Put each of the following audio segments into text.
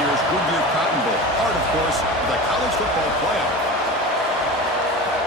year's Goodyear Cotton Bowl, part, of course, of the college football playoff.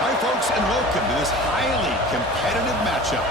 Hi, folks, and welcome to this highly competitive matchup,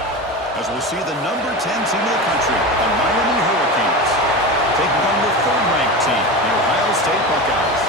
as we'll see the number 10 team in the country, the Miami Hurricanes, taking on the third-ranked team, the Ohio State Buckeyes.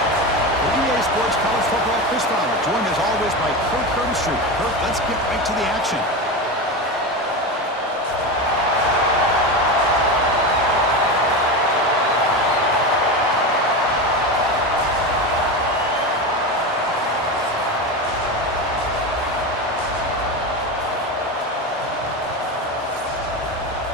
For EA Sports College Football Quarterfinal, joined as always by Kirk Hermstreet. Kirk, let's get right to the action.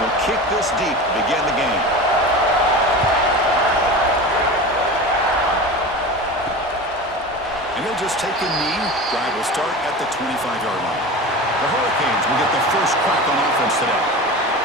Will kick this deep to begin the game. And he'll just take a knee. Drive will start at the 25-yard line. The Hurricanes will get the first crack on offense today.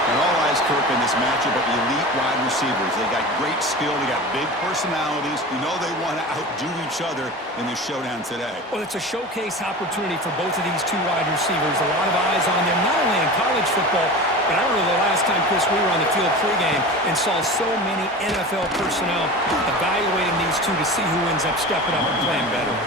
And all eyes, Kirk, in this matchup of elite wide receivers. They got great skill. They got big personalities. You know they want to outdo each other in this showdown today. Well, it's a showcase opportunity for both of these two wide receivers. A lot of eyes on them, not only in college football, but I remember the last time, Chris, we were on the field pregame and saw so many NFL personnel evaluating these two to see who ends up stepping up and playing better.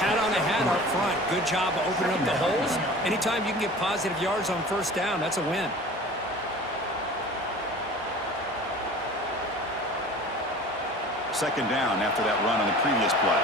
Hat on a hat up front. Good job of opening up the holes. Anytime you can get positive yards on first down, that's a win. Second down after that run on the previous play.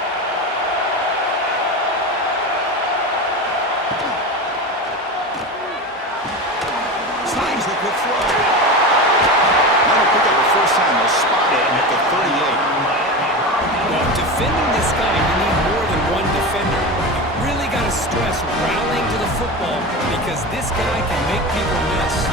Slides the quick throw. That'll pick up the first time. They'll spot it at the 38. Well, defending this guy, you need more than one defender. You really got to stress rallying to the football because this guy can make people miss.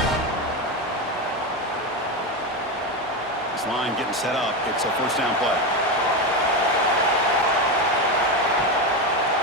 This line getting set up. It's a first down play.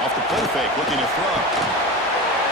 Off the play fake, looking to throw.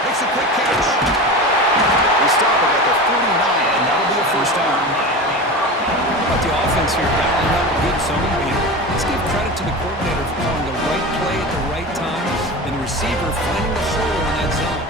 Makes a quick catch. They stop it at the 49, and that'll be a first down. How about the offense here dialing up a good zone read? Let's give credit to the coordinator for calling the right play at the right time and the receiver finding the hole in that zone.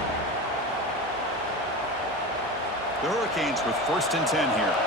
The Hurricanes with first and 10 here.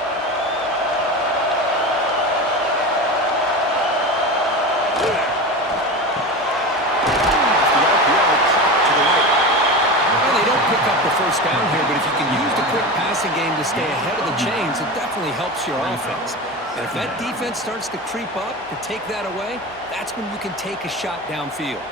First down here, but if you can use the quick passing game to stay ahead of the chains, it definitely helps your offense. And if that defense starts to creep up to take that away, that's when you can take a shot downfield.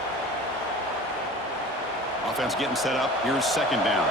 Offense getting set up. Here's second down.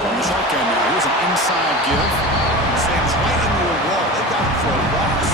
From the shotgun now, here's an inside give. Stands right into a wall. They got him for a loss.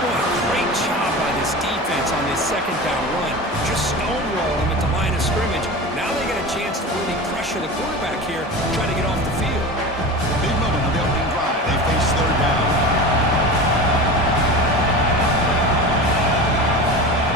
Boy, great job by this defense on this second down run. Just stonewall them at the line of scrimmage. Now they get a chance to really pressure the quarterback here, try to get off the field. Big moment on the opening drive. They face third down.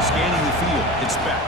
Scanning the field. It's back.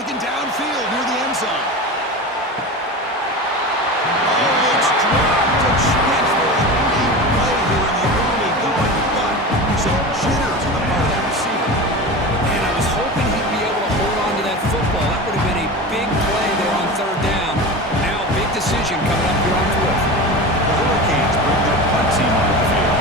Looking downfield near the end zone. Oh, it's dropped. A chance for a big play here in the early going, but some jitters on the part of that receiver. And I was hoping he'd be able to hold on to that football. That would have been a big play there on third down. Now a big decision coming up here on fourth. The Hurricanes bring their punt team on the field.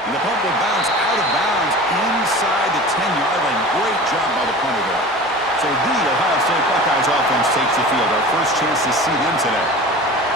And the punt will bounce out of bounds inside the 10-yard line. Great job by the punter there. So the Ohio State Buckeyes offense takes the field. Our first chance to see them today.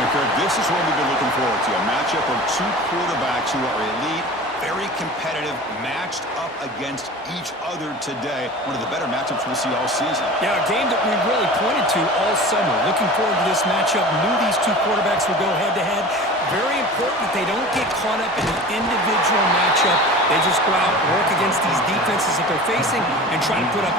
And Kirk, this is what we've been looking forward to. A matchup of two quarterbacks who are elite, very competitive, matched up against each other today. One of the better matchups we'll see all season. Yeah, a game that we really pointed to all summer. Looking forward to this matchup. Knew these two quarterbacks would go head-to-head. Very important that they don't get caught up in an individual matchup. They just go out, work against these defenses that they're facing, and try to put up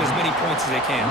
as many points as they can.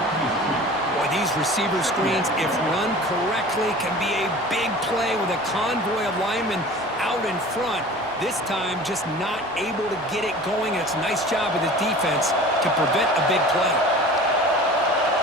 Boy, these receiver screens, if run correctly, can be a big play with a convoy of linemen out in front. This time, just not able to get it going. And it's a nice job of the defense to prevent a big play.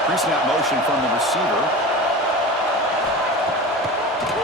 Pre-snap motion from the receiver.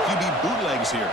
QB bootlegs here.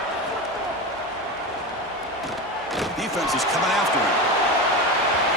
Defense is coming after him.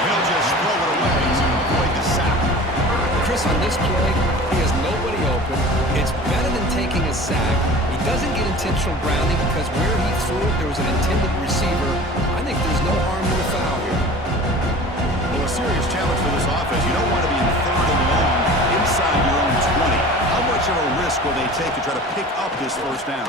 He'll just throw it away to avoid the sack. Chris, on this play, he has nobody open. It's better than taking a sack. He doesn't get intentional grounding because where he threw it, there was an intended receiver. I think there's no harm in a foul here. Well, a serious challenge for this offense. You don't want to be in third and long inside your own 20. How much of a risk will they take to try to pick up this first down?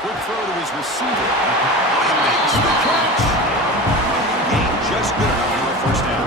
Quick throw to his receiver. He makes the catch. Gain just good enough for a first down.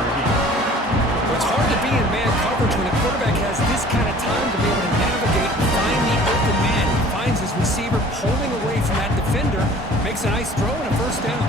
Well, it's hard to be in man coverage when a quarterback has this kind of time to be able to navigate and find the open man. He finds his receiver pulling away from that defender, makes a nice throw and a first down.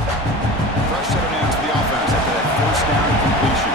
Fresh set of downs for the offense after that first down completion.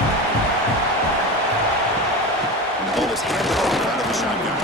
And the ball is handed off out of the shotgun.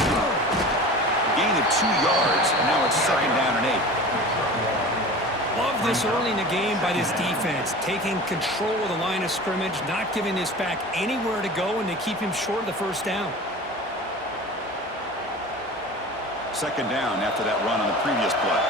Gain of 2 yards, and now it's second down and 8. Love this early in the game by this defense, taking control of the line of scrimmage, not giving this back anywhere to go, and they keep him short of the first down. Second down after that run on the previous play.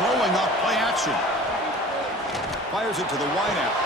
Throwing off play action. Fires it to the wideout.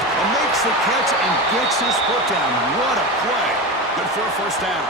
And makes the catch and gets his foot down. What a play. Good for a first down.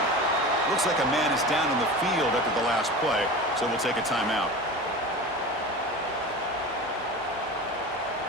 Looks like a man is down on the field after the last play, so we'll take a timeout.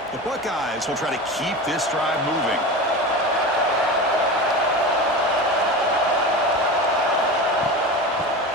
The Buckeyes will try to keep this drive moving.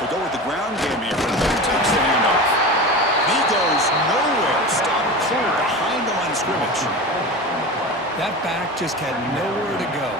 They'll go with the ground game here, and then takes the handoff. He goes nowhere. Stop cold behind the line of scrimmage. That back just had nowhere to go.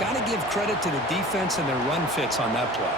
Got to give credit to the defense and their run fits on that play.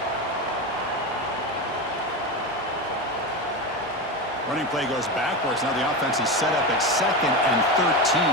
Running play goes backwards. Now the offense is set up at 2nd and 13.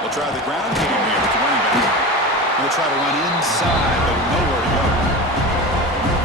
They'll try the ground game here with the running back. They'll try to run inside, but nowhere to go.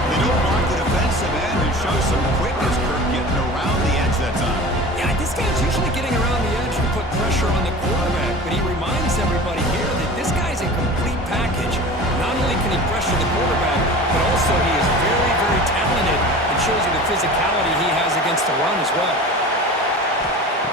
They don't block the defensive end and show some quickness. Kirk getting around the edge that time. Yeah, this guy's usually getting around the edge to put pressure on the quarterback, but he reminds everybody here that this guy's a complete package. Not only can he pressure the quarterback, but also he is very, very talented and shows you the physicality he has against the run as well.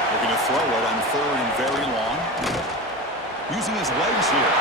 Looking to throw it on 3rd and very long. Using his legs here.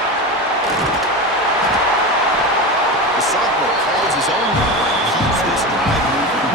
The sophomore calls his own number and keeps this drive moving.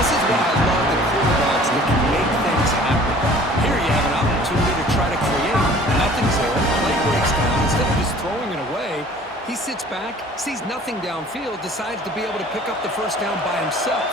This is why I love the quarterbacks that can make things happen. Here you have an opportunity to try to create. Nothing's there. Play breaks down. Instead of just throwing it away, he sits back, sees nothing downfield, decides to be able to pick up the first down by himself.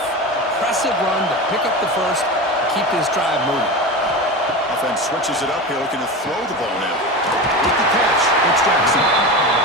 Impressive run to pick up the first and keep this drive moving. Offense switches it up here, looking to throw the ball now. With the catch, it's Jackson.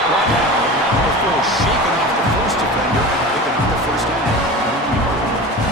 Right now, the throw shaking off the first defender and picking up the first down.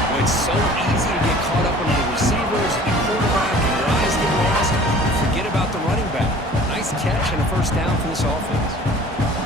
Well, it's so easy to get caught up in the receivers and the quarterback, and your eyes get lost. Forget about the running back. Nice catch and a first down for this offense.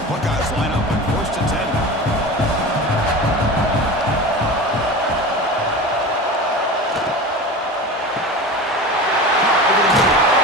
Buckeyes line up on 1st and 10.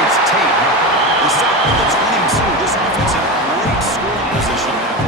It's Tate. The sophomore that's running through this offense in great scoring position now.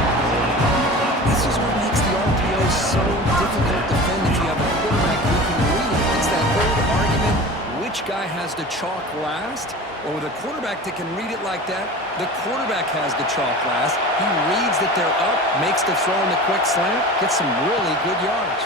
This is what makes the RPO so difficult to defend if you have a quarterback who can read it. It's that old argument, which guy has the chalk last? Or with a quarterback that can read it like that, the quarterback has the chalk last. He reads that they're up, makes the throw in the quick slant, gets some really good yards.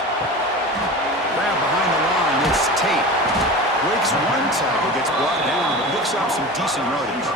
Grab behind the line, it's Tate. Breaks one tackle, gets brought down, but picks up some decent yardage.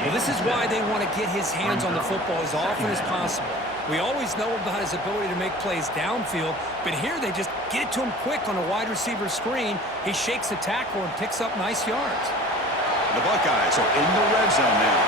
Well, this is why they want to get his hands on the football as often as possible. We always know about his ability to make plays downfield, but here they just get it to him quick on a wide receiver screen. He shakes the tackle and picks up nice yards. The Buckeyes are in the red zone now.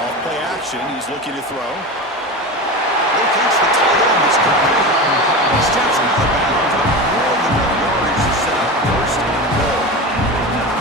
Off play action, he's looking to throw. Locates the tight end, it's complete. He steps out of bounds, but more than enough yardage to set up 1st and goal.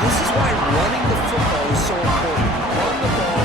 This is why running the football is so important. Run the ball,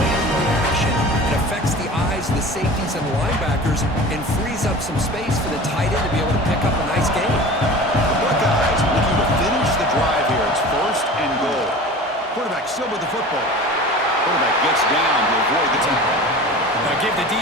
play action. It affects the eyes of the safeties and linebackers and frees up some space for the tight end to be able to pick up a nice game. The Buckeyes looking to finish the drive here. It's 1st and goal.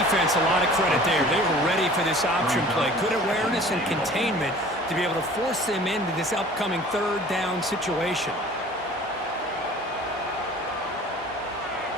defense a lot of credit there. They were ready for this option play. Good awareness and containment to be able to force them into this upcoming third down situation.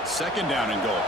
Second down and goal.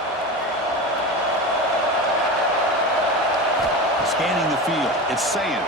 Scanning the field. It's saying.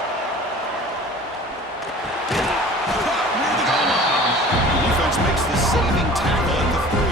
Defense makes the saving tackle at the 3.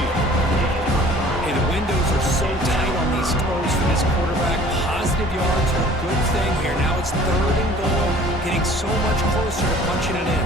Hey, the windows are so tight on these throws for this quarterback. Positive yards are a good thing here. Now it's third and goal, getting so much closer to punching it in.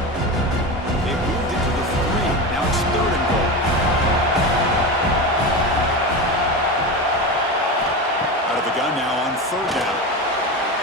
They moved it to the 3. Now it's third and goal. Out of the gun now on third down.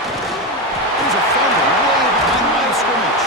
There's a fumble way behind the line of scrimmage.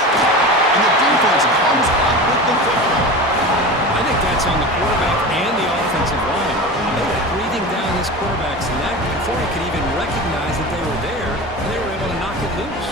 And the defense comes up with the football. I think that's on the quarterback and the offensive line. They were breathing down this quarterback's neck before he could even recognize that they were there, and they were able to knock it loose.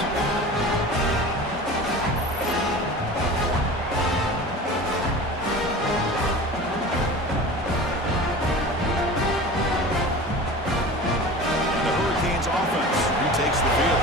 And the Hurricanes offense retakes the field.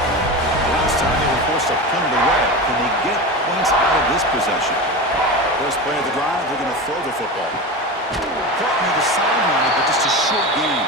Last time they were forced to punt it away. Can they get points out of this possession? First play of the drive, they're going to throw the football. Caught near the sideline, but just a short gain.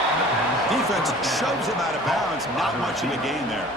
Defense shoves him out of bounds. Not much of a gain there.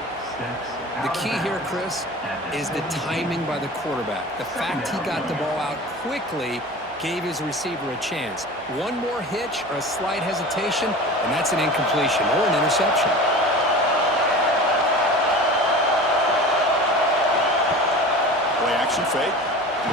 The key here, Chris, is the timing by the quarterback. The fact he got the ball out quickly gave his receiver a chance. One more hitch or a slight hesitation, and that's an incompletion or an interception. Play action fake.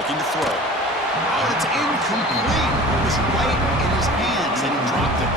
Looking to throw. Oh, it's incomplete. It was right in his hands, and he dropped it.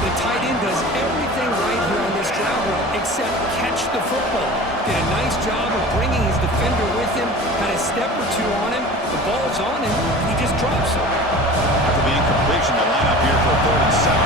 The tight end does everything right here on this ground route except catch the football. Did a nice job of bringing his defender with him, had a step or two on him, the ball's on him, and he just drops it. After the incompletion, they line up here for a 3rd and 7.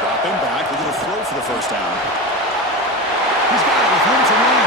Dropping back, looking to throw for the first down. He's got it with room to run.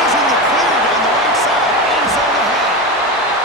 He's in the clear down the right side, end zone ahead.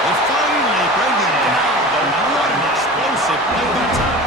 They finally bring him down, but what an explosive play that time.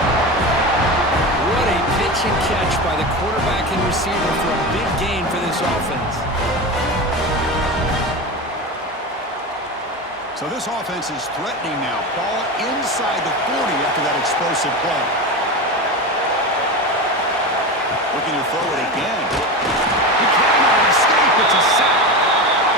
What a pitch and catch by the quarterback and receiver for a big gain for this offense. So this offense is threatening now. Ball inside the 40 after that explosive play. Looking to throw it again. He cannot escape. It's a sack.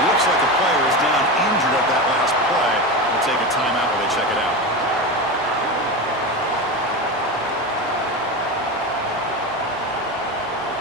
Looks like a player is down injured at that last play. We'll take a timeout while they check it out.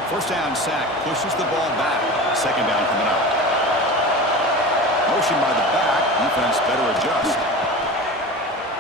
First down sack pushes the ball back. Second down coming up. Motion by the back. Defense better adjust.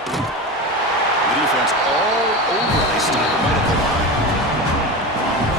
The defense all over. They stop right at the line.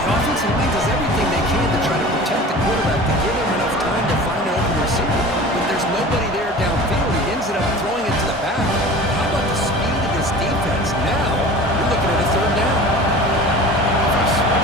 The offensive line does everything they can to try to protect the quarterback, to give him enough time to find an open receiver. But there's nobody there downfield. He ends up throwing it to the back. How about the speed of this defense? Now, you're looking at a third down.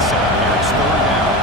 Set up here. It's third down.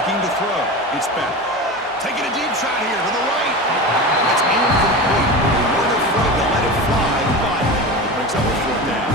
Looking to throw. It's back. Taking a deep shot here to the right. That's incomplete. They weren't afraid to let it fly, but it brings up a 4th down.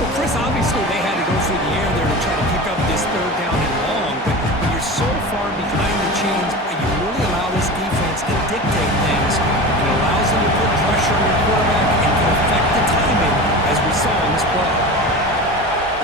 Well, Chris, obviously they had to go through the air there to try to pick up this third down and long, but when you're so far behind the chains, you really allow this defense to dictate things. It allows them to put pressure on your quarterback and can affect the timing, as we saw in this play.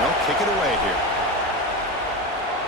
They'll kick it away here.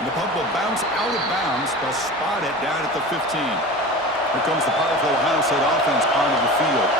And the punt will bounce out of bounds. They'll spot it down at the 15. Here comes the powerful Ohio State offense onto the field.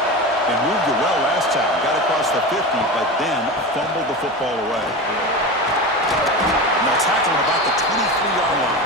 They moved it well last time. Got across the 50, but then fumbled the football away. And they'll tackle him about the 23-yard line.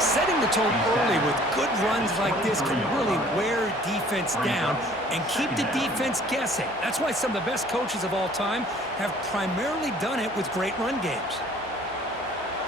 Setting the tone early with good runs like this can really wear defense down and keep the defense guessing. That's why some of the best coaches of all time have primarily done it with great run games.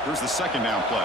Here's the second down play.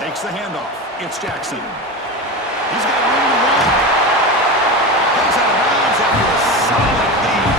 Takes the handoff. It's Jackson. He's got room to run. Goes out of bounds after a solid gain.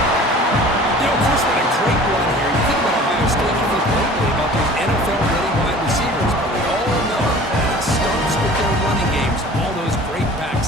You know, Chris, what a great run here. You think about Ohio State, you think lately about those NFL-ready wide receivers, but we all know it starts with their running games, all those great backs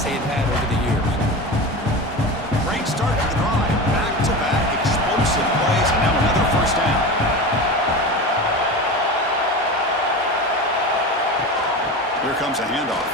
Here comes a handoff.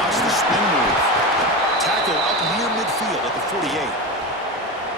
Watch the spin move. Tackle up near midfield at the 48.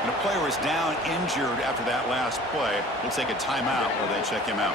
And a player is down injured after that last play. We'll take a timeout while they check him out.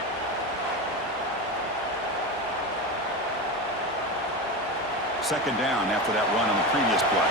Second down after that run on the previous play.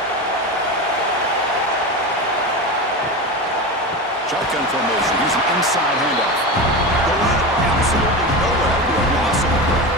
Shotgun formation. Here's an inside handoff. Going absolutely nowhere. To a loss of the play.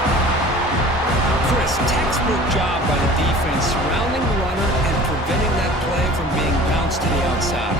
Chris, textbook job by the defense surrounding the runner and preventing that play from being bounced to the outside.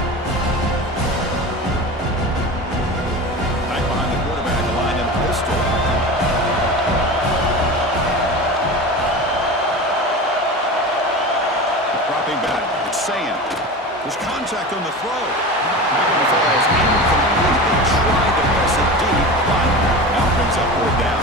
Back behind the quarterback, a line in a pistol. Dropping back. It's saying there's contact on the throw. That one falls incomplete. They tried to press it deep, but now brings up fourth down.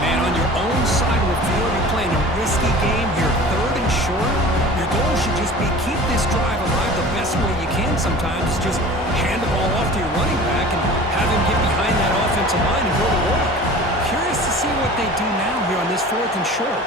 Man, on your own side of the field, you're playing a risky game here, third and short. Your goal should just be keep this drive alive the best way you can sometimes. Just hand the ball off to your running back and have him get behind that offensive line and go to work. Curious to see what they do now here on this fourth and short.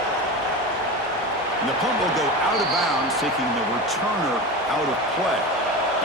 And the punt will go out of bounds, taking the returner out of play.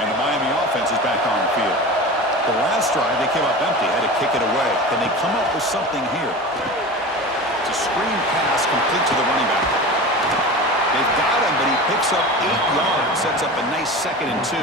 And the Miami offense is back on the field. The last drive, they came up empty, had to kick it away. Can they come up with something here? It's a screen pass complete to the running back. They've got him, but he picks up 8 yards, sets up a nice 2nd and 2.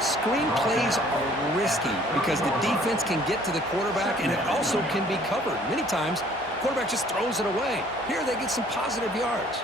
Screen plays are risky because the defense can get to the quarterback, and it also can be covered. Many times, the quarterback just throws it away. Here, they get some positive yards.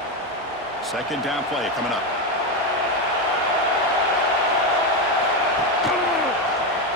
Second down play coming up.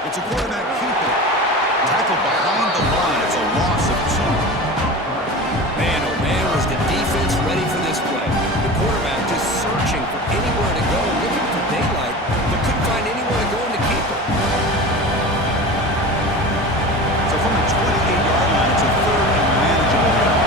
It's a quarterback keeper. Tackled behind the line. It's a loss of 2. Man, oh man, was the defense ready for this play. The quarterback just searching for anywhere to go, looking for daylight, but couldn't find anywhere to go in the keeper. So from the 28-yard line, it's a 3rd and manageable here.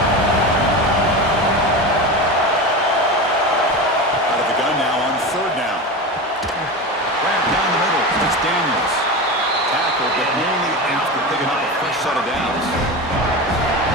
Out of the gun now on 3rd down. Ramp down the middle. It's Daniels. Tackled, but only after picking up a fresh set of downs.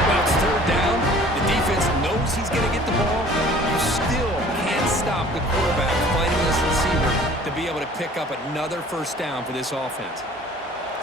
Well, it's 3rd down. The defense knows he's going to get the ball. You still can't stop the quarterback finding this receiver to be able to pick up another 1st down for this offense.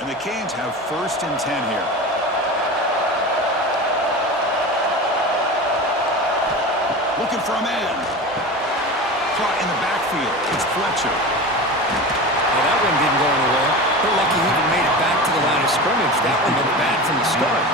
And the Canes have 1st and 10 here. Looking for a man. Caught in the backfield. It's Fletcher. Well, that one didn't go anywhere. They're lucky he even made it back to the line of scrimmage. That one looked bad from the start.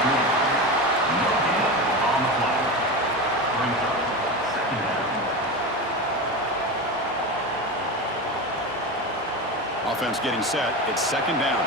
Offense getting set. It's 2nd down.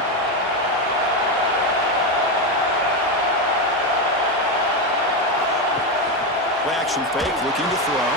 Play action fake, looking to throw.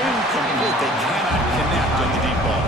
Incomplete. They cannot connect on the deep ball.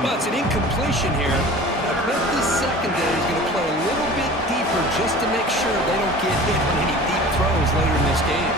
Well, it's an incompletion here. I bet this secondary is going to play a little bit deeper just to make sure they don't get hit on any deep throws later in this game.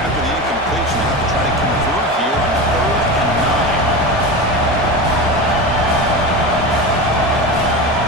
After the incompletion, they have to try to convert here on 3rd and 9.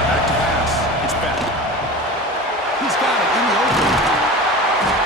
Back to pass. It's back. He's got it in the open.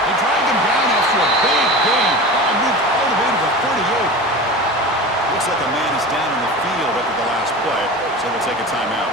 They drag him down after a big gain. Ball moved all the way to the 38. Looks like a man is down in the field after the last play, so we'll take a timeout.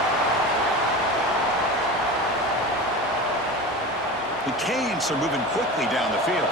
The Canes are moving quickly down the field.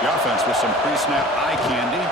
The offense with some pre-snap eye candy.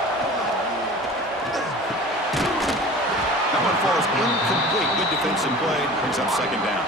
That one falls incomplete. Good defensive play. Brings up 2nd down.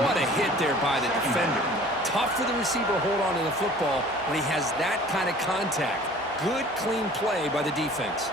What a hit there by the defender. Tough for the receiver to hold on to the football when he has that kind of contact. Good, clean play by the defense.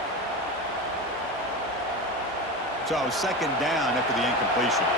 So 2nd down after the incompletion.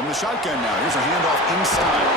From the shotgun now, here's a handoff inside.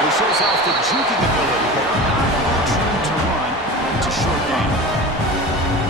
He shows off the juking ability here. Not much room to run. It's a short game.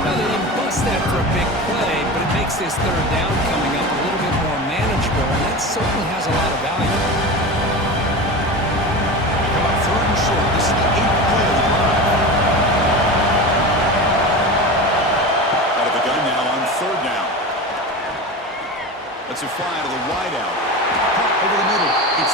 Well, they didn't bust that for a big play, but it makes this 3rd down coming up a little bit more manageable, and that certainly has a lot of value.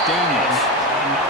Daniels.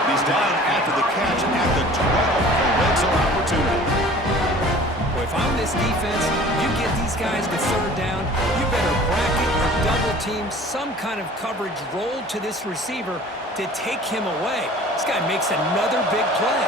He's down after the catch at the 12 for red zone opportunity. Well, if I'm this defense, you get these guys to third down, you better bracket or double team some kind of coverage roll to this receiver to take him away. This guy makes another big play.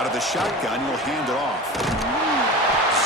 Out of the shotgun, he'll hand it off.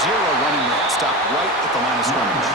Zero running room. Stopped right at the line of scrimmage.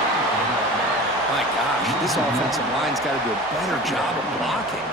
My gosh, this offensive line's got to do a better job of blocking.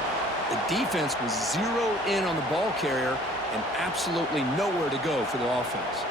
The defense was zeroed in on the ball carrier and absolutely nowhere to go for the offense.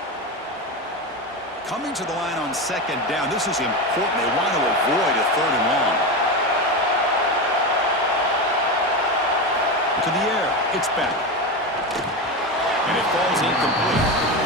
Coming to the line on second down. This is important. They want to avoid a third and long. To the air. It's back. And it falls incomplete.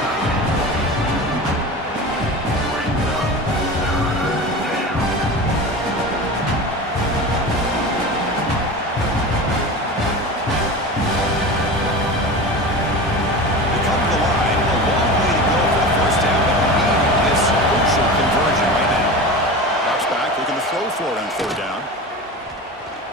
For it on third down.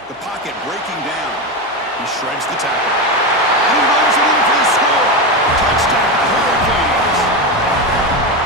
The pocket breaking down. He shreds the tackle. And he runs it in for the score. Touchdown, Hurricanes.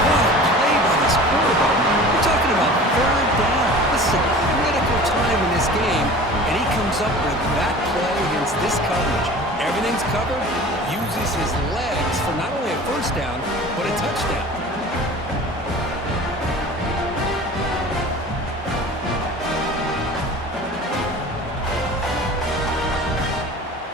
What a play by this quarterback. We're talking about third down. This is a critical time in this game, and he comes up with that play against this coverage. Everything's covered, uses his legs for not only a first down, but a touchdown.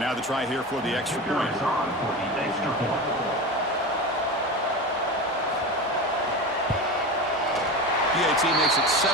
Now the try here for the extra point. PAT makes it 7-0.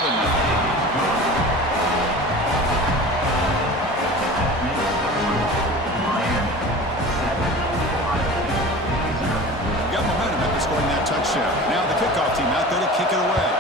Got momentum after scoring that touchdown. Now the kickoff team out there to kick it away.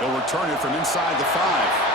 They'll return it from inside the 5.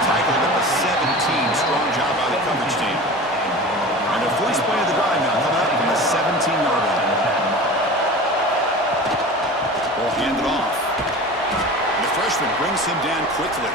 Tackled at the 17. Strong job by the coverage team. And the first play of the drive now coming up from the 17-yard line. Will hand it off. And the freshman brings him down quickly.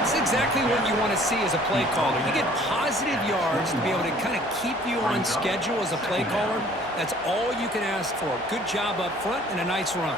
That's exactly what you want to see as a play caller. You get positive yards to be able to kind of keep you on schedule as a play caller. That's all you can ask for. Good job up front and a nice run.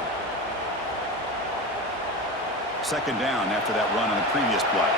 Second down after that run on the previous play.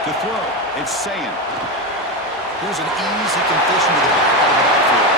To throw, it's Sayin. Here's an easy completion to the back out of the backfield.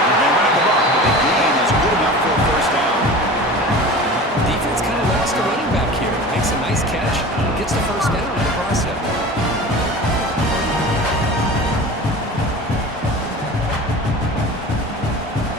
And they run the ball, but the gain is good enough for a first down. Defense kind of lost a running back here. Makes a nice catch. Gets the first down in the process.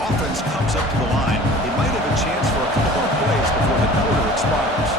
Offense comes up to the line. They might have a chance for a couple more plays before the quarter expires.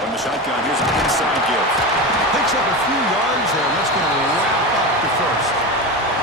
From the shotgun, here's an inside give. Picks up a few yards there, and that's going to wrap up the first.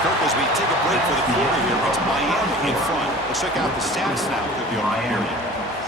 Kirk, as we take a break for the quarter here, it's Miami in front. Let's check out the stats now for the opening period.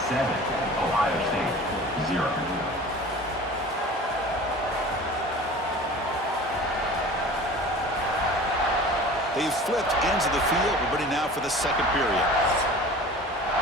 7, Ohio State, 0. They've flipped ends of the field. We're ready now for the second period.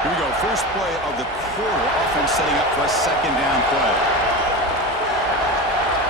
Here we go. First play of the quarter. Offense setting up for a second down play.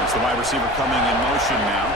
It's the wide receiver coming in motion now.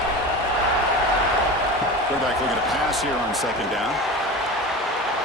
Quarterback looking to pass here on second down.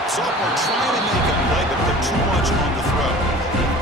Sophomore trying to make a play, but put too much on the throw.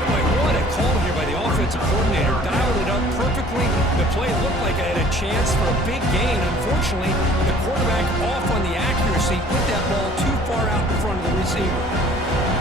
Boy, what a call here by the offensive coordinator. Dialed it up perfectly. The play looked like it had a chance for a big gain. Unfortunately, the quarterback off on the accuracy, put that ball too far out in front of the receiver.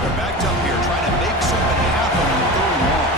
They're backed up here trying to make something happen on third and long.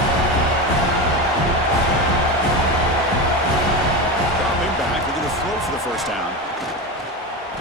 Dropping back, looking to throw for the first down.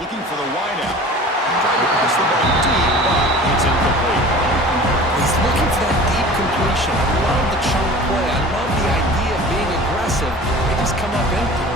Looking for the wideout. Trying to pass the ball deep, but it's incomplete. He's looking for that deep completion. I love the chunk play. I love the idea of being aggressive. They just come up empty.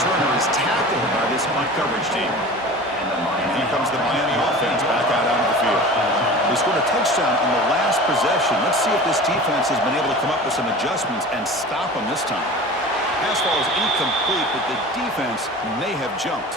returner is tackled by this punt coverage team. And here comes the Miami offense back out onto the field. They scored a touchdown on the last possession. Let's see if this defense has been able to come up with some adjustments and stop them this time. Pass ball is incomplete, but the defense may have jumped.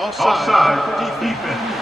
Offside defense.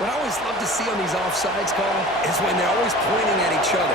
What I always love to see on these offsides call is when they're always pointing at each other.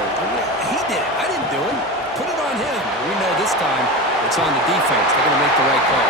He did it. I didn't do it. Put it on him. We know this time it's on the defense. They're going to make the right call.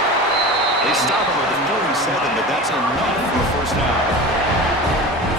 They stop him at the 47, but that's enough for a first down.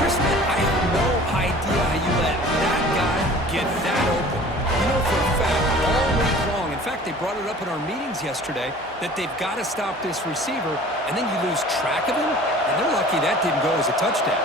Chris, man, I have no idea how you let that guy get that open. You know for a fact all week long. In fact, they brought it up in our meetings yesterday that they've got to stop this receiver, and then you lose track of him, and they're lucky that didn't go as a touchdown.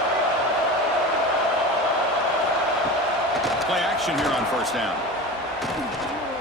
Play action here on first down.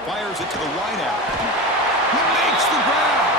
Fires it to the wideout. He makes the grab.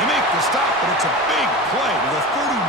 They make the stop, but it's a big play to the 31.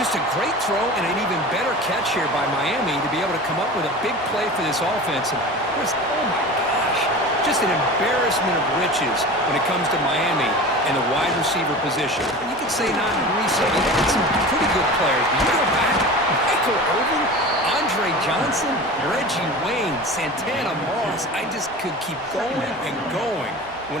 Just a great throw and an even better catch here by Miami to be able to come up with a big play for this offense. And oh my gosh, just an embarrassment of riches when it comes to Miami and the wide receiver position. And you could say not recently, they had some pretty good players. But you go back, Michael Irvin, Andre Johnson, Reggie Wayne, Santana Moss. I just could keep going and going when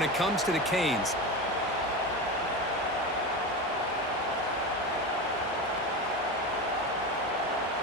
it comes to the Canes.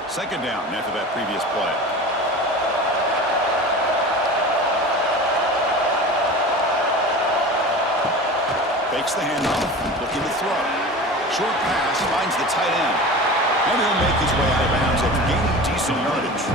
Second down after that previous play. Fakes the handoff, looking to throw. Short pass finds the tight end. And he'll make his way out of bounds after gaining decent yardage.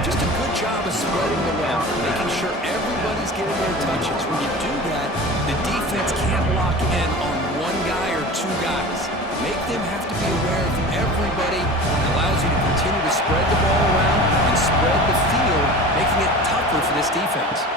Just a good job of spreading the wealth, making sure everybody's getting their touches. When you do that, the defense can't lock in on one guy or two guys. Make them have to be aware of everybody. It allows you to continue to spread the ball around and spread the field, making it tougher for this defense.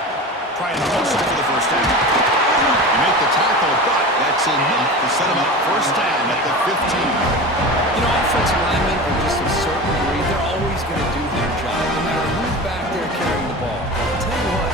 Trying to hustle for the first down. You make the tackle, but that's enough to set him up first down at the 15. You know, offensive linemen are just a certain breed. They're always going to do their job, no matter who's back there carrying the ball. I'll tell you what,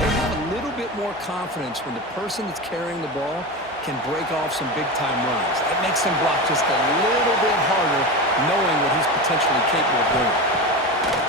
they have a little bit more confidence when the person that's carrying the ball can break off some big-time runs. That makes them block just a little bit harder, knowing what he's potentially capable of doing.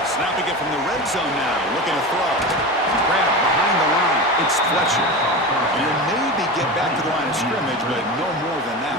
Snapping it from the red zone now, looking to throw. Grab behind the line. It's Fletcher. And he'll maybe get back to the line of scrimmage, but no more than that.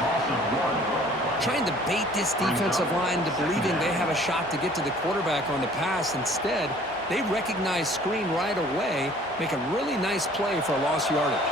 Trying to bait this defensive line into believing they have a shot to get to the quarterback on the pass. Instead, they recognize screen right away, make a really nice play for a lost yardage.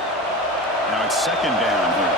Now it's second down here.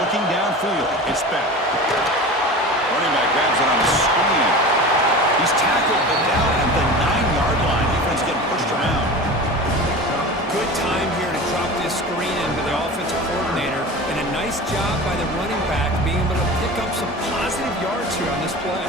Looking downfield, it's back. Running back grabs it on the screen. He's tackled, but down at the 9-yard line. Defense getting pushed around. Good time here to drop this screen in with the offensive coordinator, and a nice job by the running back being able to pick up some positive yards here on this play.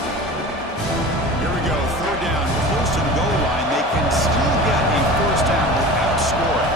Here we go, third down, close to the goal line. They can still get a first down without scoring.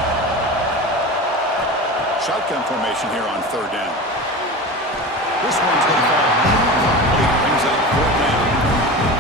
Shotgun formation here on third down. This one's going to fall incomplete. Brings up fourth down.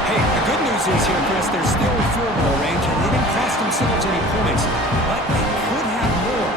Hey, the good news is here, Chris, they're still in field goal range, and they didn't cost themselves any points, but they could have more.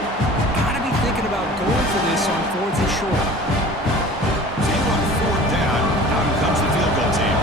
Got to be thinking about going for this on fourth and short. So you're on fourth down. Out comes the field goal team.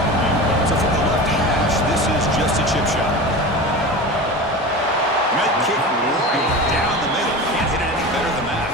So from the left hash, this is just a chip shot. Med kick right down the middle. Can't hit it any better than that.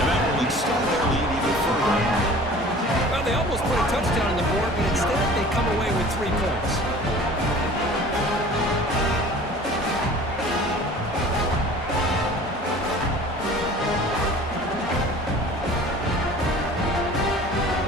And that will extend their lead even further. Well, they almost put a touchdown on the board, but instead they come away with 3 points.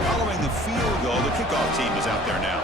Following the field goal, the kickoff team is out there now.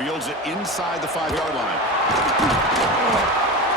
Fields it inside the 5-yard line.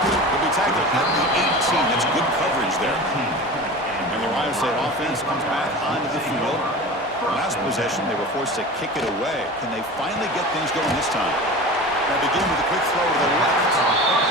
He'll be tackled at the 18. That's good coverage there. And the Ohio State offense comes back onto the field. Last possession, they were forced to kick it away. Can they finally get things going this time? They begin with a quick throw to the left.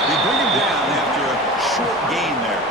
They bring him down after a short gain there.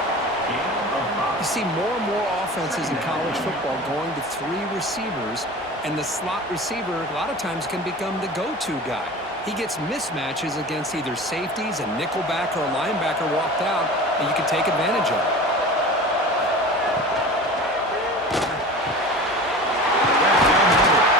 You see more and more offenses in college football going to 3 receivers And the slot receiver a lot of times can become the go-to guy. He gets mismatches against either safeties, a nickelback, or a linebacker walked out, and you can take advantage of it.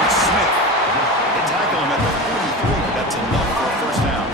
It's Smith. They tackle him at the 43, but that's enough for a first down.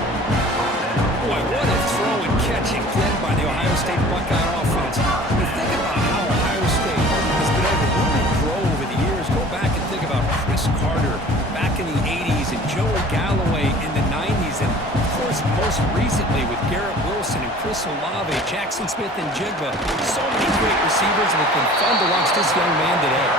Boy, what a throw and catch again by the Ohio State Buckeye offense. You think about how Ohio State has been able to really grow over the years. Go back and think about Chris Carter back in the 80s and Joey Galloway in the 90s. And, of course, most recently with Garrett Wilson and Chris Olave, Jackson Smith and Jigba. So many great receivers, and it's been fun to watch this young man today.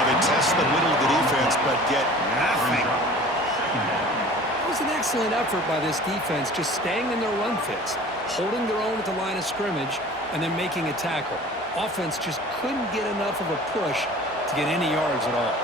They test the middle of the defense, but get nothing. It was an excellent effort by this defense, just staying in their run fits, holding their own at the line of scrimmage, and then making a tackle. Offense just couldn't get enough of a push to get any yards at all.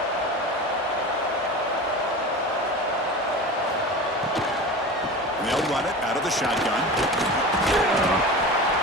They'll run it out of the shotgun.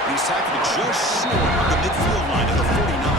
He's tackled just short of the midfield line at the 49.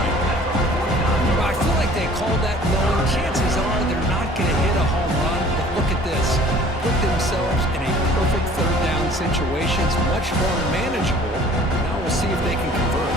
I feel like they called that knowing chances are they're not going to hit a home run. But look at this. Put themselves in a perfect third down situation. It's much more manageable. Now we'll see if they can convert.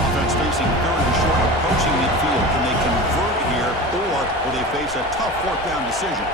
Offense facing third and short, approaching midfield. Can they convert here, or will they face a tough fourth down decision?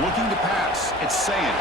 Looking to pass. It's Sayan.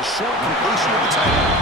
The short completion of the tight end.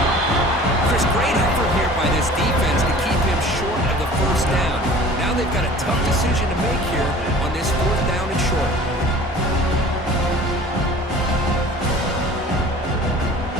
Chris, great effort here by this defense to keep him short of the first down. Now they've got a tough decision to make here on this fourth down and short.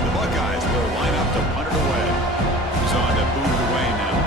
The Buckeyes will line up to punt it away. He's on to boot it away now.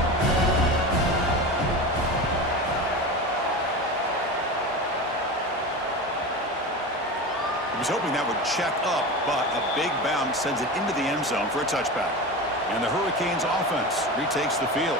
He was hoping that would check up, but a big bounce sends it into the end zone for a touchback. And the Hurricanes offense retakes the field.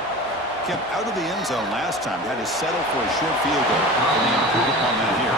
Kept out of the end zone last time. Had to settle for a short field goal. Can they improve upon that here?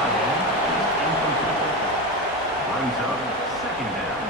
Lines up, second down.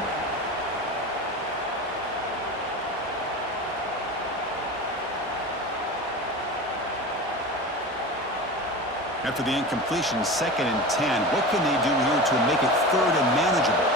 After the incompletion, 2nd and 10. What can they do here to make it third and manageable?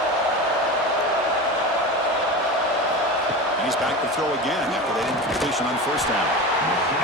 And he's back to throw again after that incompletion on first down.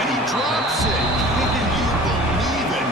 And he drops it. Can you believe it?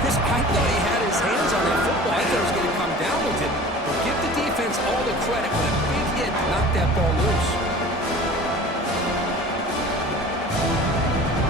Chris, I thought he had his hands on that football. I thought he was going to come down with it. But give the defense all the credit with a big hit to knock that ball loose.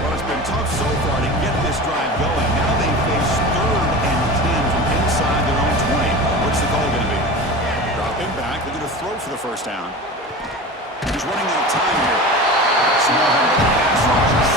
Well, it's been tough so far to get this drive going. Now they face 3rd and 10 from inside their own 20. What's the call going to be? Dropping back, looking to throw for the first down. He's running out of time here.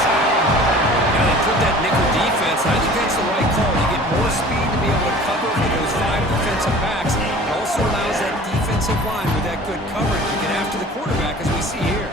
Now they put that nickel defense. I think that's the right call. You get more speed to be able to cover for those 5 defensive backs. It also allows that defensive line with that good coverage to get after the quarterback, as we see here.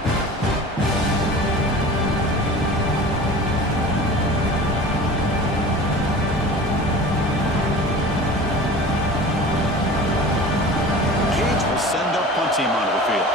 Cage will send their punt team onto the field.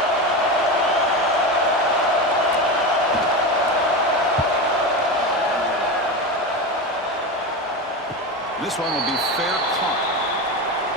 This one will be fair caught.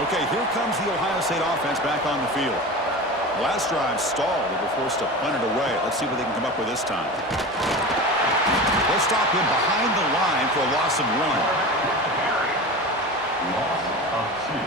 Okay, here comes the Ohio State offense back on the field. Last drive stalled. They were forced to punt it away. Let's see what they can come up with this time. They'll stop him behind the line for a loss of 1. Loss of 2.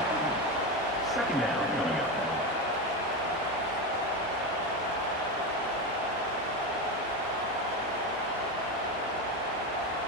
Second down coming up.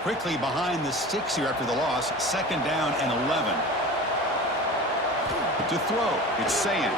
Quickly behind the sticks here after the loss. 2nd down and 11. To throw, it's Sayan.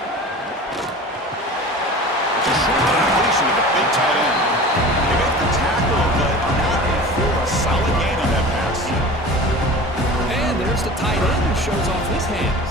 It's a short completion with a big tight end. They make the tackle, but not for a solid gain on that pass. And there's the tight end who shows off his hands.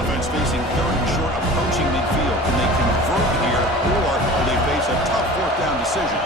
Offense facing 3rd and short, approaching midfield. Can they convert here, or will they face a tough fourth down decision?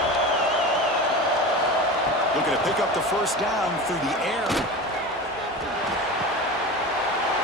Looking to pick up the first down through the air.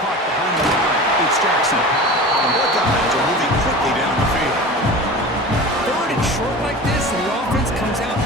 Caught behind the line. It's Jackson. The Buckeyes are moving quickly down the field. 3rd and short like this, and the offense comes out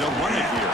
They'll run it here.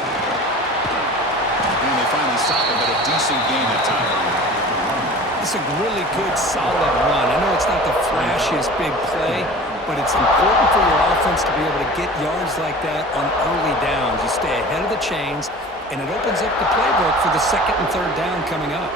And they finally stop him, but a decent gain that time. It's a really good, solid run. I know it's not the flashiest big play, but it's important for your offense to be able to get yards like that on early downs. You stay ahead of the chains, and it opens up the playbook for the second and third down coming up.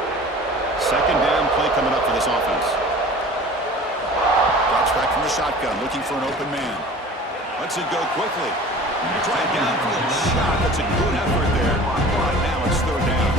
Second down play coming up for this offense. Drops back from the shotgun, looking for an open man. Lets it go quickly. Try a downfield shot. That's a good effort there. But now it's third down.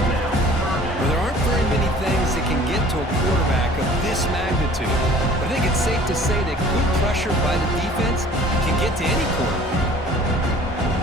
Well, there aren't very many things that can get to a quarterback of this magnitude. But I think it's safe to say that good pressure by the defense can get to any quarterback.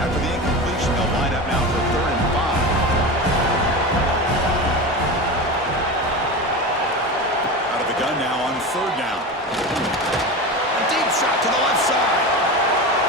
After the incompletion, they'll line up now for 3rd and 5. Out of the gun now on 3rd down. A deep shot to the left side.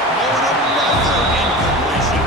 Oh, and another incompletion.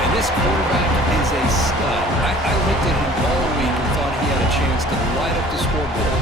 And this quarterback is a stud. I looked at him all week and thought he had a chance to light up the scoreboard.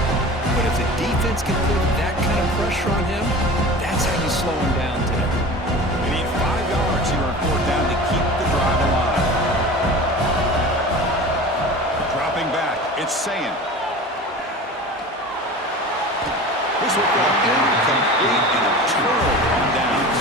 But if the defense can put that kind of pressure on him, that's how you slow him down today. They need 5 yards here on 4th down to keep the drive alive. Dropping back, it's Sayin. This will go incomplete and a turnover on downs.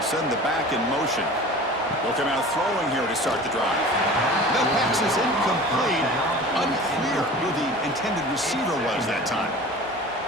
Send the back in motion. They'll come out throwing here to start the drive. The pass is incomplete. Unclear who the intended receiver was that time.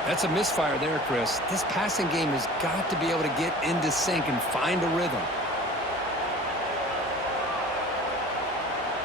That's a misfire there, Chris. This passing game has got to be able to get into sync and find a rhythm.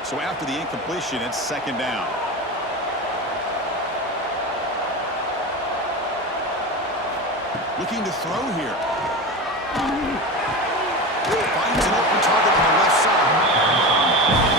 So after the incompletion, it's 2nd down. Looking to throw here. Finds an open target on the left side.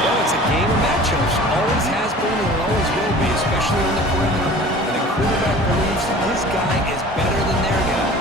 Well, it's a game of matchups. Always has been and it always will be, especially on the perimeter. And the quarterback believes his guy is better than their guy.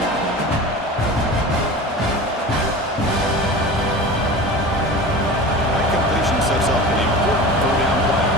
That completion sets up an important 3rd down play.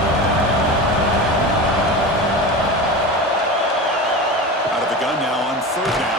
Out of the gun now on 3rd down.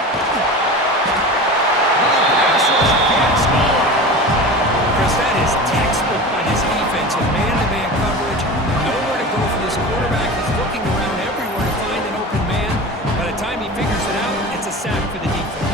Chris, that is textbook by this defense in man-to-man coverage. Nowhere to go for this quarterback. He's looking around everywhere to find an open man. By the time he figures it out, it's a sack for the defense.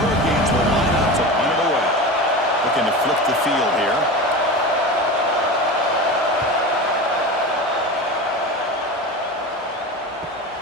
Hurricanes will line up to punt it away. Looking to flip the field here.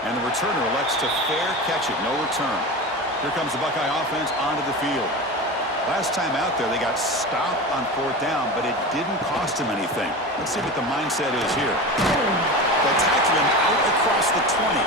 And the returner elects to fair catch it. No return. Here comes the Buckeye offense onto the field. Last time out there, they got stopped on 4th down, but it didn't cost them anything. Let's see what the mindset is here. They'll tackle him out across the 20.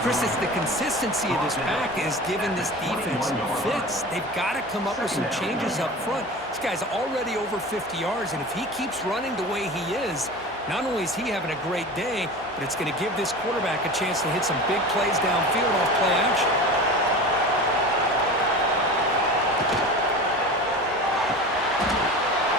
Chris, it's the consistency of this pack is giving this defense some fits. They've got to come up with some changes up front. This guy's already over 50 yards, and if he keeps running the way he is, not only is he having a great day, but it's going to give this quarterback a chance to hit some big plays downfield off play action.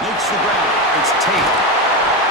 Makes the ground. It's Tate.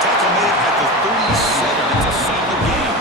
Tackle made at the 37. It's a solid game.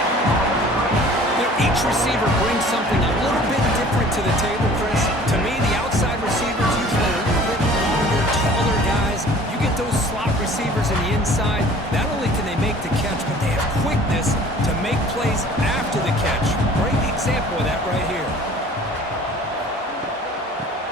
Each receiver brings something a little bit different to the table, Chris. To me, the outside receivers usually are a little bit longer, taller guys. You get those slot receivers in the inside, not only can they make the catch, but they have quickness to make plays after the catch. Great example of that right here.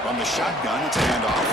From the shotgun, it's a handoff.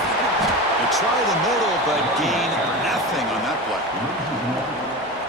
They try the middle, but gain nothing on that play.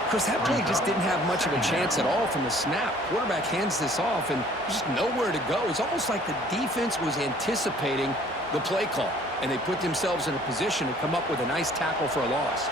Chris, that play just didn't have much of a chance at all from the snap. Quarterback hands this off and just nowhere to go. It's almost like the defense was anticipating the play call, and they put themselves in a position to come up with a nice tackle for a loss.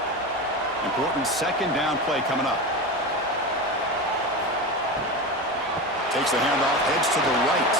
Important 2nd down play coming up. Takes the handoff, heads to the right.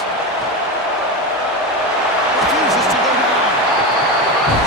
Refuses to go down.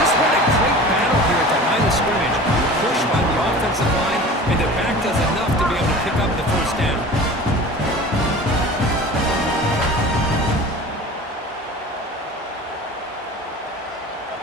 Just what a great battle here at the line of scrimmage. Pushed by the offensive line, and the back does enough to be able to pick up the 1st down.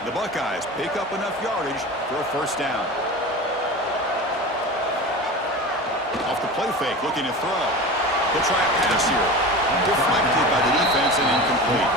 The Buckeyes guys pick up enough yardage for a first down. Off the play fake, looking to throw. He'll try a pass here. Deflected by the defense and incomplete.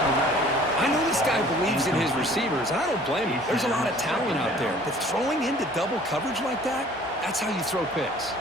I know this guy believes in his receivers, and I don't blame him. There's a lot of talent out there. But throwing into double coverage like that, that's how you throw picks.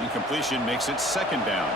Incompletion makes it second down.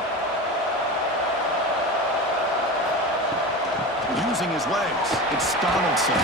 Using his legs, it's Donaldson.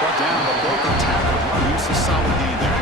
Brought down the broken tackle. Use a solid gain there.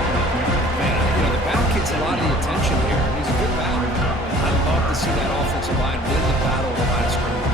Man, you know, the back gets a lot of the attention here. He's a good batter. I'd love to see that offensive line win the battle of the line of scrimmage.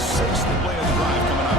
Sixth play of the drive coming up.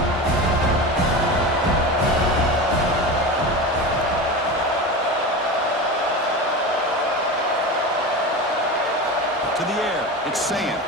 To the air, it's Sand.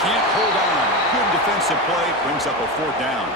Can't hold on. Good defensive play, brings up a fourth down.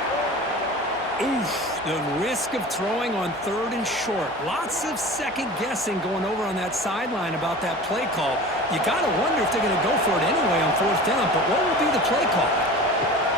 Oof, the risk of throwing on third and short. Lots of second guessing going over on that sideline about that play call. You got to wonder if they're going to go for it anyway on fourth down, but what will be the play call?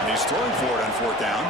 And he's throwing for it on fourth down.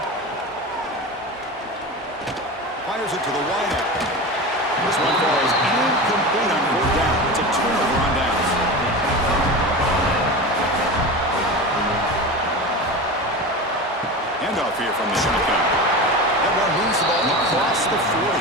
Fires it to the wideout. This one falls incomplete on fourth down. It's a turnover on downs. Handoff here from the shotgun. That one moves the ball across the 40.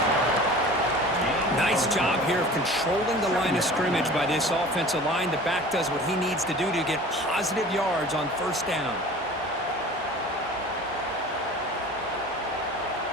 Nice job here of controlling the line of scrimmage by this offensive line. The back does what he needs to do to get positive yards on first down.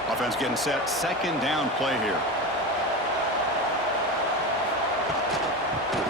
Offense getting set. Second down play here.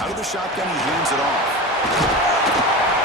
Out of the shotgun, he hands it off.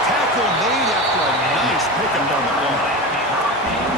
Tackle made after a nice pickup on the ball.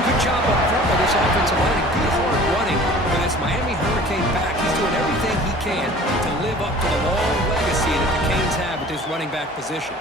Good job up front by this offensive line. Good hard running. But as Miami Hurricane back, he's doing everything he can to live up to the long legacy that the Canes have at this running back position.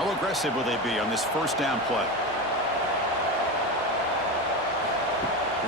How aggressive will they be on this first down play?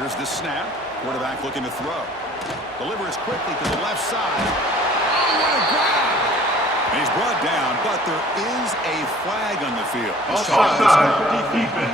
Here's the snap. Quarterback looking to throw. Delivers quickly to the left side. Oh, what a grab! And he's brought down, but there is a flag on the field. Offside for defense.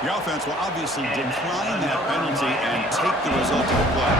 The offense will obviously decline that penalty and take the result of the play.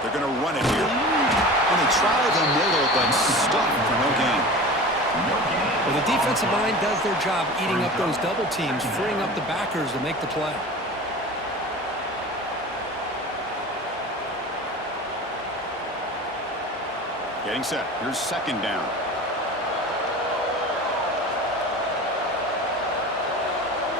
They're going to run it here. And they try the middle, but stuck for no gain. Well, the defensive line does their job eating up those double teams, freeing up the backers to make the play. Getting set. Here's second down.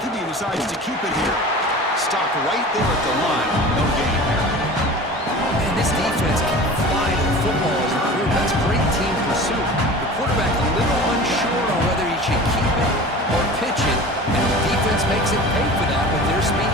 QB decides to keep it here. Stop right there at the line. No gain. Man, this defense can fly to football as a group. That's great team pursuit. The quarterback a little unsure on whether he should keep it or pitch it, and the defense makes it pay for that with their speed.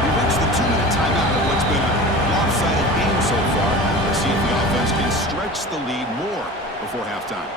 We've reached the 2-minute timeout of what's been a lopsided game so far. Let's see if the offense can stretch the lead more before halftime.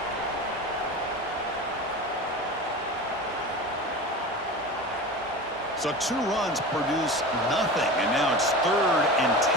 So 2 runs produce nothing, and now it's 3rd and 10.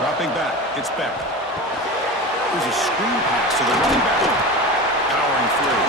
Dropping back, it's Beck. There's a screen pass to the running back. Powering through.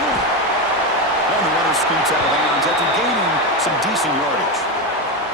And the runner scoots out of bounds after gaining some decent yardage.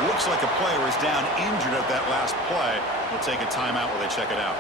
Looks like a player is down injured at that last play. We'll take a timeout while they check it out.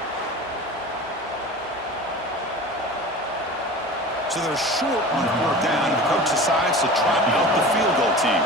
So they're short on 4th down, and the coach decides to trot out the field goal team.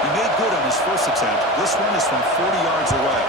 He made good on his first attempt. This one is from 40 yards away.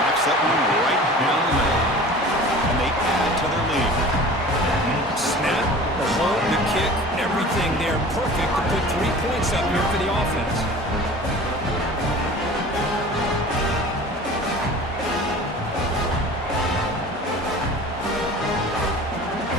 Knocks that one right down the middle. And they add to their lead. Snap, the hold, the kick, everything there perfect to put 3 points up here for the offense.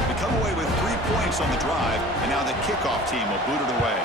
They come away with 3 points on the drive, and now the kickoff team will boot it away.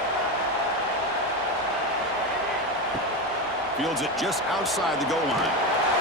Fields it just outside the goal line.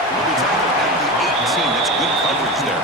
He'll be tackled at the 18. That's good coverage there.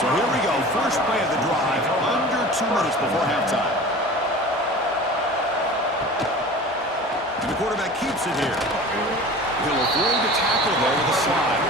So here we go. First play of the drive. Under 2 minutes before halftime. And the quarterback keeps it here. He'll avoid the tackle there with a slide.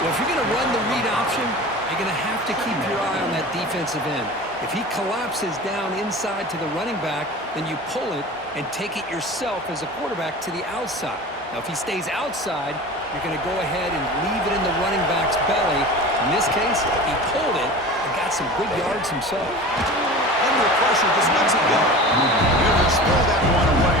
Well, if you're going to run the read option, you're going to have to keep your eye on that defensive end. If he collapses down inside to the running back, then you pull it and take it yourself as a quarterback to the outside. Now, if he stays outside, you're going to go ahead and leave it in the running back's belly. In this case, he pulled it and got some good yards himself. Under pressure, just lets it go. He'll just throw that one away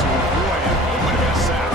to avoid it. It would have been a sack.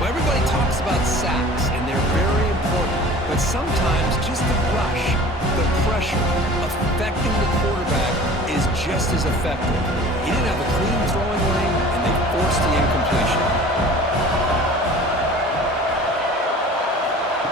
Well, everybody talks about sacks, and they're very important. But sometimes just the rush, the pressure, affecting the quarterback is just as effective. He didn't have a clean throwing lane, and they forced the incompletion.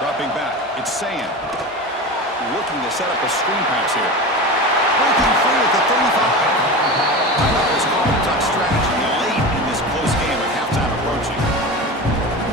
Dropping back, it's Sand. Looking to set up a screen pass here. Breaking free at the 35. Timeout is called a duck strategy late in this close game with halftime approaching.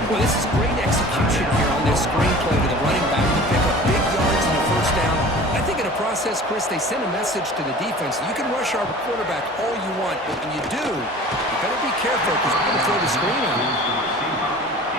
Well, this is great execution here on this screenplay to the running back to pick up big yards in the first down. I think in a process, Chris, they send a message to the defense. You can rush our quarterback all you want, but when you do, you better be careful because we're going to throw the screen on him.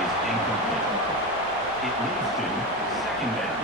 Is incomplete. It leads to second down.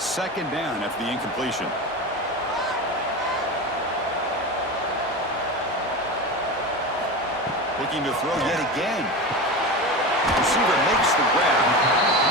Second down after the incompletion. Looking to throw yet again. Receiver makes the grab.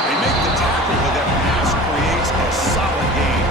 They make the tackle, but that pass creates a solid gain.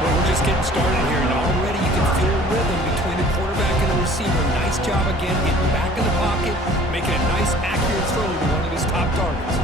Well, we're just getting started here, and already you can feel a rhythm between the quarterback and the receiver. Nice job again, getting back in the pocket, making a nice, accurate throw to one of his top targets.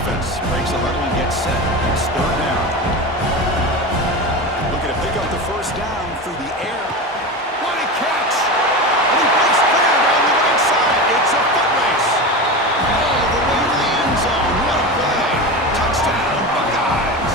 Offense breaks the huddle and gets set. It's third down. Looking to pick up the first down through the air. What a catch! And he breaks clear down the right side. It's a foot race. All the way to the end zone. What a play. Touchdown, Buckeyes.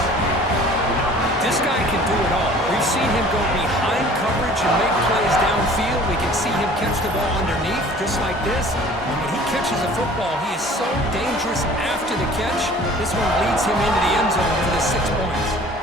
This guy can do it all. We've seen him go behind coverage and make plays downfield. We can see him catch the ball underneath, just like this. And when he catches a football, he is so dangerous after the catch. This one leads him into the end zone for the 6 points.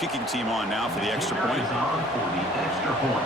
Kicking team on now for the extra point. Is on for the extra point.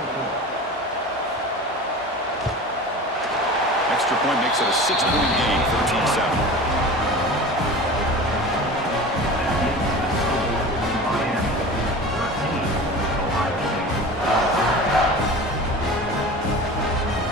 Extra point makes it a 6-point game, 13-7.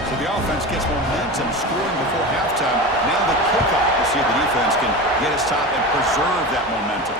So the offense gets momentum scoring before halftime. Now the kickoff to see if the defense can get his top and preserve that momentum.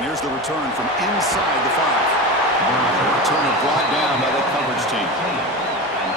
And here's the return from inside the 5. The return is brought down by the coverage team.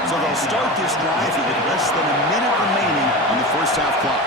So they'll start this drive with less than a minute remaining on the first half clock.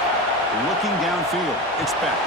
Looking downfield, it's Beck.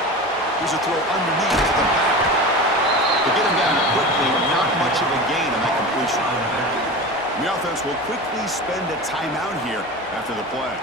Here's a throw underneath to the back. To get him down quickly, not much of a gain on that completion. And the offense will quickly spend a timeout here after the play.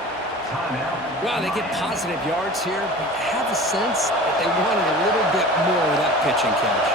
Wow, they get positive yards here, but I have a sense that they wanted a little bit more of that pitch and catch.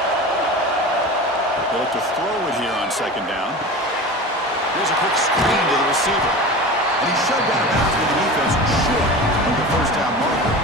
They'll look to throw it here on second down. Here's a quick screen to the receiver. And he's shoved out of bounds with the defense short of the first down marker.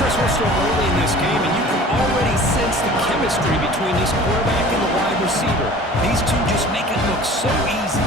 Chris, we're still early in this game, and you can already sense the chemistry between this quarterback and the wide receiver. These two just make it look so easy.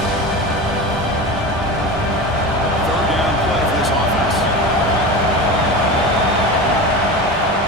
Third down play for this offense.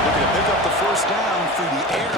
Looking to pick up the first down through the air.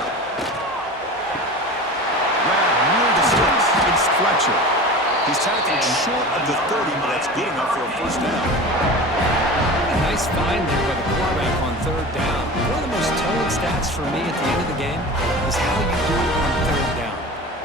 Grab near the sticks. It's Fletcher. He's tackled short of the 30, but that's good enough for a first down. A nice find there by the quarterback on third down. One of the most telling stats for me at the end of the game is how you do it on third down.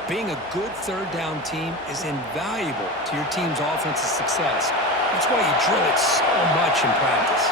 Being a good third down team is invaluable to your team's offensive success. That's why you drill it so much in practice.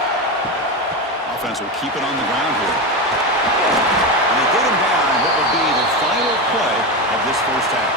Offense will keep it on the ground here. And they get him down what will be the final play of this first half.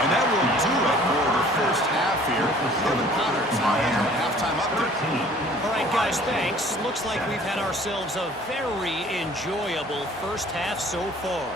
And that will do it for the first half here. Kevin Connors has our halftime update. All right, guys, thanks. Looks like we've had ourselves a very enjoyable first half so far.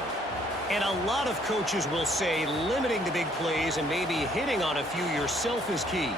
And a lot of coaches will say limiting the big plays and maybe hitting on a few yourself is key.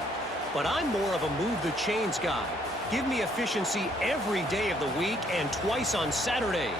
But I'm more of a move the chains guy. Give me efficiency every day of the week and twice on Saturday.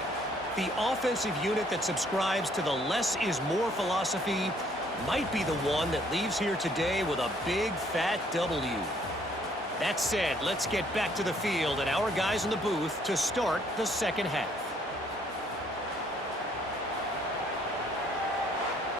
The offensive unit that subscribes to the less is more philosophy might be the one that leaves here today with a big fat W. That said, let's get back to the field and our guys in the booth to start the second half.